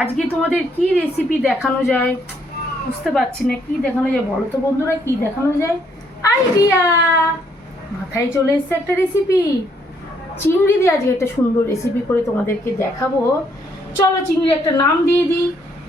আজকে তোমাদের কি রেসিপি দেখানো যায় বুঝতে পারছি না। কি দেখানো যায় বলো তো বন্ধুরা, কি দেখানো যায়? আইডিয়া মাথায় চলে এসছে একটা রেসিপি। চিংড়ি দিয়ে আজকে একটা সুন্দর রেসিপি করে তোমাদেরকে দেখাবো। চলো চিংড়ি একটা নাম দিয়ে দিই।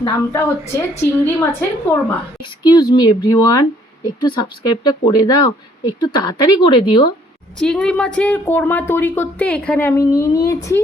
নামটা হচ্ছে চিংড়ি মাছের কোরমা। এক্সকিউজ মি এভরিওয়ান, একটু সাবস্ক্রাইবটা করে দাও, একটু তাড়াতাড়ি করে দিও। চিংড়ি মাছের কোরমা তৈরি করতে এখানে আমি নিয়ে নিয়েছি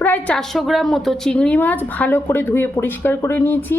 প্রায় 400 গ্রাম মতো চিংড়ি মাছ। ভালো করে ধুয়ে পরিষ্কার করে নিয়েছি।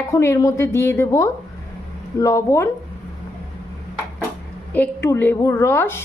এখন এর মধ্যে দিয়ে দেব লবণ, একটু লেবুর রস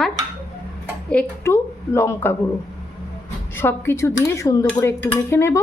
আর একটু লঙ্কা গুঁড়ো। সব কিছু দিয়ে সুন্দর করে একটু মেখে নেব।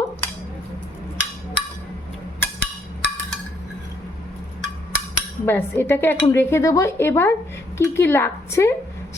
ব্যাস, এটাকে এখন রেখে দেবো। এবার কি কি লাগছে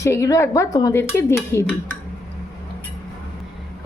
সেগুলো একবার তোমাদেরকে দেখিয়ে দিই।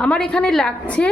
আমার এখানে লাগছে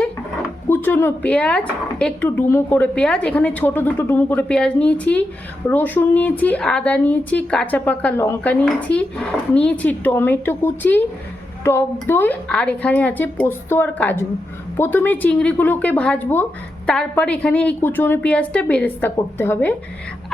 কুচনো পেঁয়াজ, একটু ডুমো করে পেঁয়াজ, এখানে ছোট দুটো ডুমো করে পেঁয়াজ নিয়েছি, রসুন নিয়েছি, আদা নিয়েছি, কাঁচা পাকা লঙ্কা নিয়েছি টমেটো কুচি, টক দই, আর এখানে আছে পোস্ত আর কাজু। প্রথমে চিংড়িগুলোকে ভাজবো, তারপর এখানে এই কুচনো পেঁয়াজটা বেরেস্তা করতে হবে।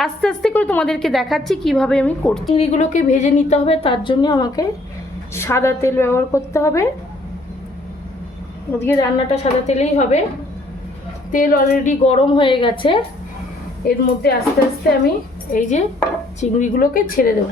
আস্তে আস্তে করে তোমাদেরকে দেখাচ্ছি কিভাবে আমি করছি। চিংড়িগুলোকে ভেজে নিতে হবে, তার জন্য আমাকে সাদা তেল ব্যবহার করতে হবে। আজকে রান্নাটা সাদা তেলেই হবে। তেল অলরেডি গরম হয়ে গেছে। এর মধ্যে আস্তে আস্তে আমি এই যে চিংড়িগুলোকে ছেড়ে দেব।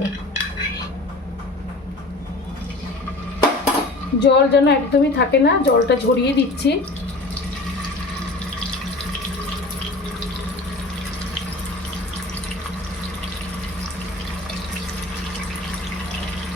জল যেন একদমই থাকে না, জলটা ঝরিয়ে দিচ্ছি।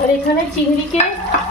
আর এখানে চিংড়িকে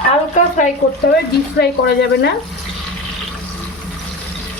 হালকা ফ্রাই করতে হবে, ডিপ ফ্রাই করা যাবে না।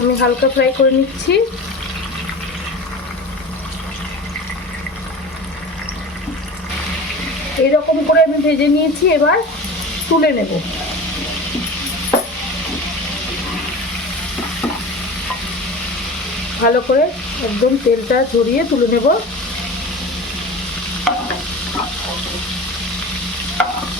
আমি হালকা ফ্রাই করে নিচ্ছি। এরকম করে আমি ভেজে নিয়েছি, এবার তুলে নেব। ভালো করে একদম তেলটা ঝরিয়ে তুলে নেব।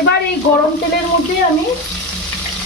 এবার এই গরম তেলের মধ্যে আমি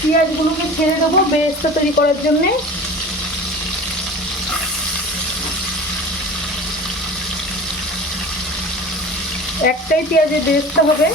পেঁয়াজগুলোকে ছেড়ে দেবো বেরেস্তা তৈরি করার জন্যে। একটাই পেঁয়াজের বেরেস্তা হবে।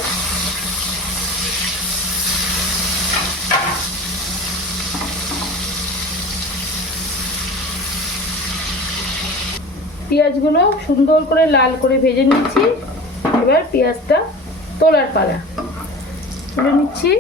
পেঁয়াজগুলো সুন্দর করে লাল করে ভেজে নিচ্ছি। এবার পেঁয়াজটা তোলার পালা, তুলে নিচ্ছি।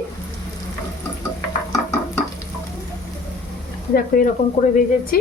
দেখো এরকম করে ভেজেছি।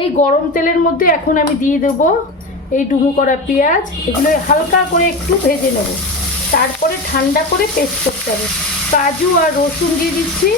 এই গরম তেলের মধ্যে এখন আমি দিয়ে দেব এই ডুমো করা পেঁয়াজ। এগুলো হালকা করে একটু ভেজে নেব, তারপরে ঠান্ডা করে পেস্ট করতে হবে। কাজু আর রসুন দিয়ে দিচ্ছি,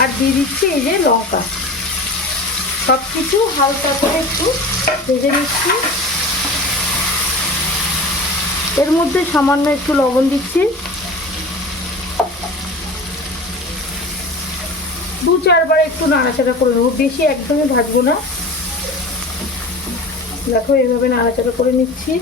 আর দিয়ে দিচ্ছি এই যে লঙ্কা। সব কিছু হালকা করে একটু ভেজে নিচ্ছি। এর মধ্যে সামান্য একটু লবণ দিচ্ছি। 2-4 বার একটু নাড়াচাড়া করে নেবো, বেশি একদমই ভাজবো না। দেখো এইভাবে নাড়াচাড়া করে নিচ্ছি।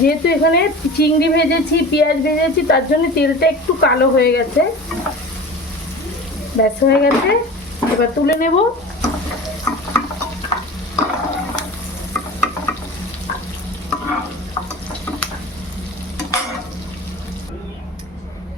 যেহেতু এখানে চিংড়ি ভেজেছি, পেঁয়াজ ভেজেছি, তার জন্য তেলটা একটু কালো হয়ে গেছে। ব্যাস হয়ে গেছে, এবার তুলে নেব।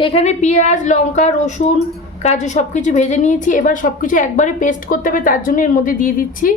এখানে পেঁয়াজ, লঙ্কা, রসুন, কাজু সব কিছু ভেজে নিয়েছি। এবার সব কিছু একবারে পেস্ট করতে হবে, তার জন্য এর মধ্যে দিয়ে দিচ্ছি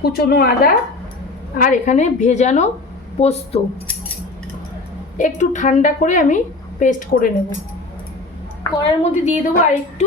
কুচনো আদা আর এখানে ভেজানো পোস্ত। একটু ঠান্ডা করে আমি পেস্ট করে নেব। কড়াইয়ের মধ্যে দিয়ে দেবো আর একটু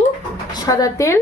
সাদা তেল।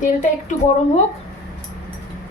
তেলটা একটু গরম হোক,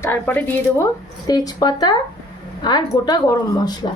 তারপরে দিয়ে দেবো তেজপাতা আর গোটা গরম মশলা।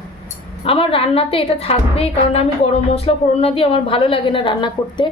আমার রান্নাতে এটা থাকবেই, কারণ আমি গরম মশলা ফোড়ন না দিয়ে আমার ভালো লাগে না রান্না করতে,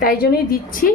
তাই জন্যই দিচ্ছি।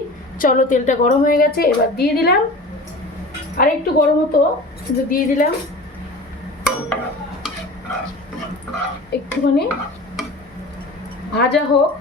চলো তেলটা গরম হয়ে গেছে, এবার দিয়ে দিলাম। আর একটু গরম হতো, কিন্তু দিয়ে দিলাম। একটুখানি ভাজা হোক,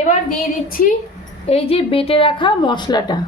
এবার দিয়ে দিচ্ছি এই যে বেটে রাখা মশলাটা।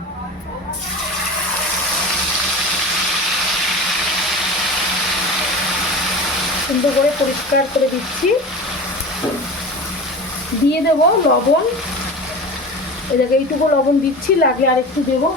সুন্দর করে পরিষ্কার করে দিচ্ছি। দিয়ে দেবো লবণ, এটাকে এইটুকু লবণ দিচ্ছি, লাগলে আরেকটু দেবো।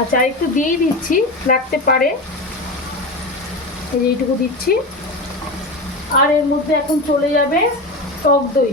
আচ্ছা, আরেকটু দিয়েই দিচ্ছি, লাগতে পারে। এই যে এইটুকু দিচ্ছি। আর এর মধ্যে এখন চলে যাবে টক দই,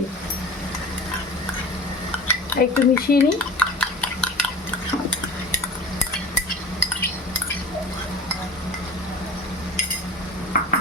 একটু মিশিয়ে নিই।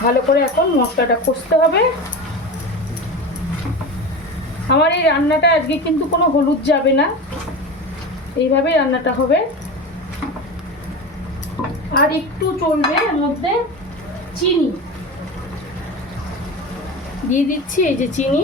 ভালো করে এখন মশলাটা কষতে হবে। আমার এই রান্নাটা আজকে কিন্তু কোনো হলুদ যাবে না, এইভাবেই রান্নাটা হবে। আর একটু চলবে এর মধ্যে চিনি দিয়ে দিচ্ছি। এই যে চিনি,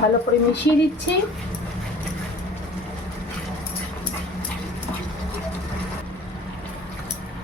ভালো করে মিশিয়ে দিচ্ছি।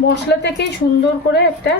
মশলা থেকে সুন্দর করে একটা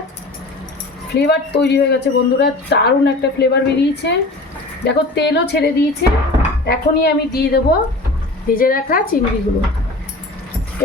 ফ্লেভার তৈরি হয়ে গেছে বন্ধুরা, দারুণ একটা ফ্লেভার বেরিয়েছে। দেখো তেলও ছেড়ে দিয়েছে। এখনই আমি দিয়ে দেবো ভেজে রাখা চিংড়িগুলো।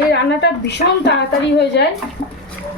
এই রান্নাটা ভীষণ তাড়াতাড়ি হয়ে যায়,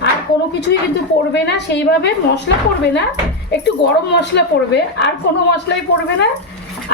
আর কোনো কিছুই কিন্তু পড়বে না, সেইভাবে মশলা পড়বে না, একটু গরম মশলা পড়বে, আর কোনো মশলাই পড়বে না।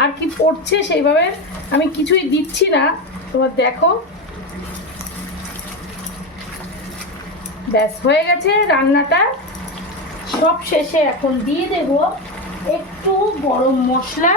আর কি পড়ছে সেইভাবে আমি কিছুই দিচ্ছি না, তোমার দেখো। ব্যাস হয়ে গেছে রান্নাটা। সব শেষে এখন দিয়ে দেব একটু গরম মশলা।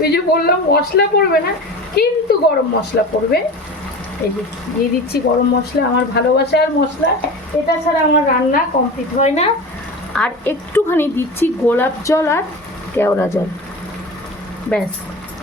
ওই যে বললাম মশলা পড়বে না, কিন্তু গরম মশলা পড়বে। এই যে দিয়ে দিচ্ছি গরম মশলা, আমার ভালোবাসার মশলা, এটা ছাড়া আমার রান্না কমপ্লিট হয় না। আর একটুখানি দিচ্ছি গোলাপ জল আর কেওড়া জল। ব্যাস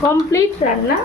কমপ্লিট রান্না।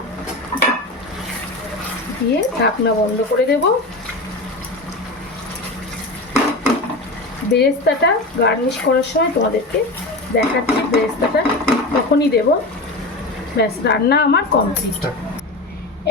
দিয়ে ঢাকনা বন্ধ করে দেব। বেরেস্তাটা গার্নিশ করার সময় তোমাদেরকে দেখাচ্ছি, বেরেস্তাটা তখনই দেব। ব্যাস রান্না আমার কমপ্লিট।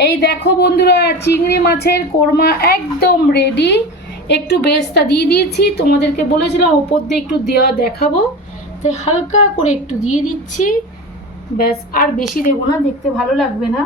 এই দেখো বন্ধুরা, চিংড়ি মাছের কোরমা একদম রেডি। একটু বেরেস্তা দিয়ে দিয়েছি, তোমাদেরকে বলেছিলাম ওপর দিয়ে একটু দেওয়া দেখাবো, তাই হালকা করে একটু দিয়ে দিচ্ছি। ব্যাস আর বেশি দেবো না, দেখতে ভালো লাগবে না।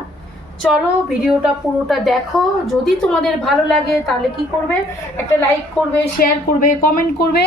চলো ভিডিওটা পুরোটা দেখো। যদি তোমাদের ভালো লাগে তাহলে কি করবে, একটা লাইক করবে, শেয়ার করবে, কমেন্ট করবে,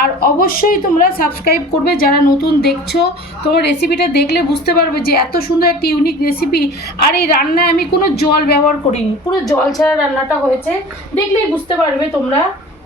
আর অবশ্যই তোমরা সাবস্ক্রাইব করবে যারা নতুন দেখছো। তোমার রেসিপিটা দেখলে বুঝতে পারবে যে এত সুন্দর একটা ইউনিক রেসিপি। আর এই রান্নায় আমি কোনো জল ব্যবহার করিনি, পুরো জল ছাড়া রান্নাটা হয়েছে, দেখলেই বুঝতে পারবে তোমরা।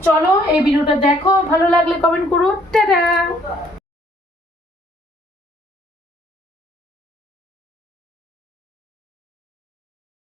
চলো এই ভিডিওটা দেখো, ভালো লাগলে কমেন্ট করো। টাটা।